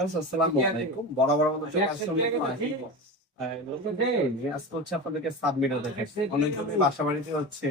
আসসালামু আলাইকুম। বরাবর মতো চলে আসলাম আজকে হচ্ছে আপনাদেরকে সাবমিটার দেখাচ্ছি। অনেকজনের বাসা বাড়িতে হচ্ছে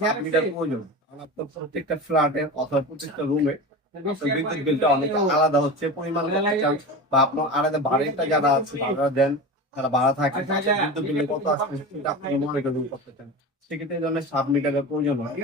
সাবমিটার প্রয়োজন। আপনার প্রত্যেকটা ফ্ল্যাটের অথবা প্রত্যেকটা রুমে বিদ্যুৎ বিলটা অনেক আলাদা হচ্ছে পরিমাণ করতে চান, বা আপনার আলাদা বাড়িটা যারা আছে ভাড়া দেন, যারা ভাড়া থাকে বিদ্যুৎ বিলে কত আসছে সেটা আপনি মনিটরিং করতে চান, সেক্ষেত্রে এই ধরনের সাবমিটারের প্রয়োজন হয়।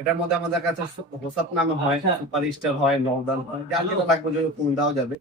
এটার মধ্যে আমাদের কাছে হোসাপ নামে হয়, সুপার স্টার হয়, নর্দার্ন হয়, যার যেটা লাগবে যদি তুমি দেওয়া যাবে।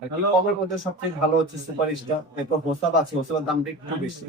আর কি কমের মধ্যে সবথেকে ভালো হচ্ছে সুপার স্টার, এরপর হোসাপ আছে, হোসাপের দামটা একটু বেশি।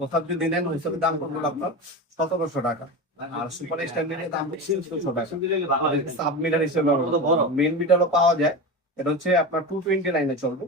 হোসাপ যদি নেন হোসাপের দাম পড়বে আপনার 1700 টাকা, আর সুপার স্টার নিলে দাম 1600 টাকা। সাব মিটার হিসেবে মেন মিটারও পাওয়া যায়, এটা হচ্ছে আপনার 220 লাইনে চলবে।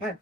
হ্যাঁ,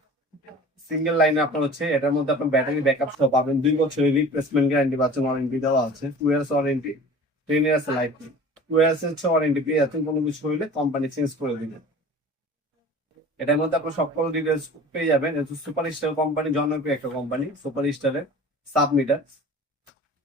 সিঙ্গেল লাইনে আপনার হচ্ছে এটার মধ্যে আপনার ব্যাটারি ব্যাকআপ সহ পাবেন, 2 বছরের রিপ্লেসমেন্ট গ্যারান্টি পাচ্ছেন, ওয়ারেন্টি দেওয়া আছে, 2 years warranty, 10 years life, 2 years হচ্ছে ওয়ারেন্টি পেয়ে যাচ্ছেন, কোনো কিছু হইলে কোম্পানি চেঞ্জ করে দিবে। এটার মধ্যে আপনার সকল ডিটেলস পেয়ে যাবেন। সুপার স্টার কোম্পানি জনপ্রিয় একটা কোম্পানি, সুপার স্টারের সাব মিটার।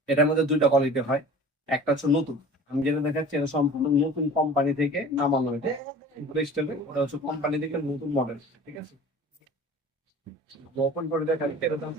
এটার মধ্যে দুইটা কোয়ালিটি হয়, একটা হচ্ছে নতুন, আমি যেটা দেখাচ্ছি এটা সম্পূর্ণ নতুন কোম্পানি থেকে নামানো। এটা সুপার স্টারের, ওটা হচ্ছে কোম্পানি থেকে নতুন মডেল, ঠিক আছে। ওপেন করে দেখাচ্ছি, এটা দাম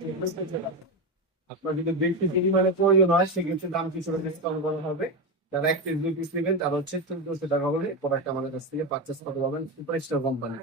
আপনার যদি বেশি পরিমাণে প্রয়োজন হয় সেক্ষেত্রে দাম কিছুটা ডিসকাউন্ট করা হবে। যারা 1 পিস 2 পিস নেবেন তারা হচ্ছে 1400 টাকা হলে প্রোডাক্ট আমাদের কাছ থেকে পারচেস করতে পারবেন সুপার স্টার কোম্পানি।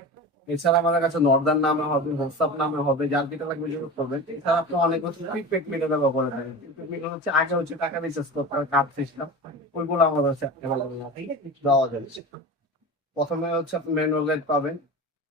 এছাড়া আমাদের কাছে নর্দার্ন নামে হবে, হোসাপ নামে হবে, যার যেটা লাগবে যোগ করবেন। এছাড়া আপনি অনেক হচ্ছে প্রিপেড মিটার ব্যবহার করে থাকেন। প্রিপেড মিটার হচ্ছে আগে হচ্ছে টাকা রিচার্জ করতে হবে, কার্ড সিস্টেম, ওইগুলো আমাদের কাছে অ্যাভেলেবল দেওয়া যাবে। প্রথমে হচ্ছে আপনি ম্যানুয়াল গাইড পাবেন,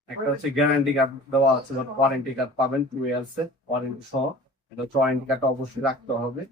একটা হচ্ছে গ্যারান্টি কার্ড দেওয়া আছে, ওয়ারেন্টি কার্ড পাবেন 2 ইয়ার্স এর ওয়ারেন্টি সহ। এটা ওয়ারেন্টি কার্ডটা অবশ্যই রাখতে হবে।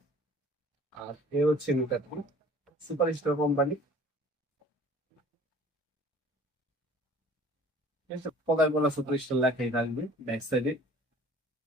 আর এ হচ্ছে মিটারটি সুপার স্টার কোম্পানি, পদার বলা সুপার স্টার লেখাই থাকবে ব্যাক সাইডে,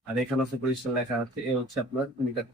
আর এখানে সুপার স্টার লেখা আছে। এ হচ্ছে আপনার মিটার,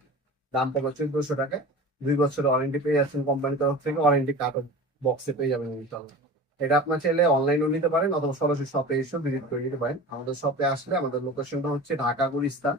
দাম পড়বে 1400 টাকা, 2 বছরের ওয়ারেন্টি পেয়ে যাচ্ছেন কোম্পানির তরফ থেকে, ওয়ারেন্টি কার্ড বক্সে পেয়ে যাবেন ইনশাআল্লাহ। এটা আপনার চাইলে অনলাইনেও নিতে পারেন অথবা সরাসরি শপে এসে ভিজিট করে নিতে পারেন। আমাদের শপে আসলে আমাদের লোকেশনটা হচ্ছে ঢাকা গুলিস্তান,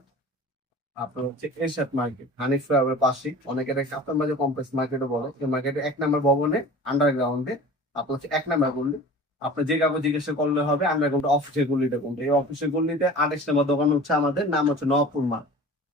আপনার হচ্ছে এরশাদ মার্কেট, হানিফ ফ্লাইওভারের পাশে, অনেকে এটা কাপ্তান বাজার কমপ্লেক্স মার্কেটও বলে। এই মার্কেটে 1 নম্বর ভবনে আন্ডারগ্রাউন্ডে আপনার হচ্ছে 1 নম্বর গলি। আপনার যে কাউকে জিজ্ঞাসা করলে হবে আন্ডারগ্রাউন্ড অফিসের গলিটা কোনটা। এই অফিসের গলিতে 28 নম্বর দোকান হচ্ছে আমাদের, নাম হচ্ছে নওয়াবপুর মার্ট।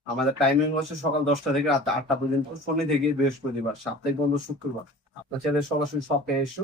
আমাদের টাইমিং হচ্ছে সকাল 10টা থেকে রাত 8টা পর্যন্ত, শনি থেকে বৃহস্পতিবার, সাপ্তাহিক বন্ধ শুক্রবার। আপনার চাইলে সরাসরি শপে এসে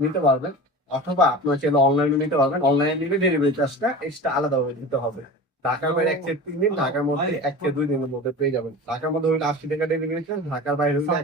নিতে পারবেন, অথবা আপনার চাইলে অনলাইনে নিতে পারবেন। অনলাইনে নিলে ডেলিভারি চার্জটা এক্সট্রা আলাদাভাবে দিতে হবে। ঢাকার বাইরে 1 থেকে 3 দিন, ঢাকার মধ্যে 1 থেকে 2 দিনের মধ্যে পেয়ে যাবেন। ঢাকার মধ্যে হইলে 80 টাকা ডেলিভারি চার্জ, ঢাকার বাইরে হইলে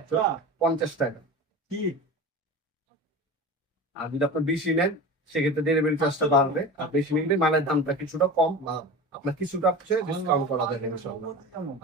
150 টাকা। আর যদি আপনার বেশি নেন সেক্ষেত্রে ডেলিভারি চার্জটা বাড়বে, আর বেশি নিলে মালের দামটা কিছুটা কম বা আপনার কিছুটা ডিসকাউন্ট করা যাবে ইনশাআল্লাহ।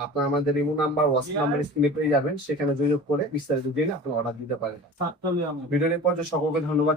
আপনার আমাদের ইমো নাম্বার, হোয়াটসঅ্যাপ নাম্বার স্ক্রিনে পেয়ে যাবেন, সেখানে যোগাযোগ করে বিস্তারিত জেনে আপনি অর্ডার দিতে পারেন। ভিডিওর পর্যায়ে সকলকে ধন্যবাদ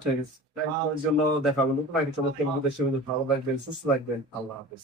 জন্য। দেখা হলো নতুন একটা চমৎকার উদ্দেশ্যে। ভালো থাকবেন, সুস্থ থাকবেন, আল্লাহ হাফেজ।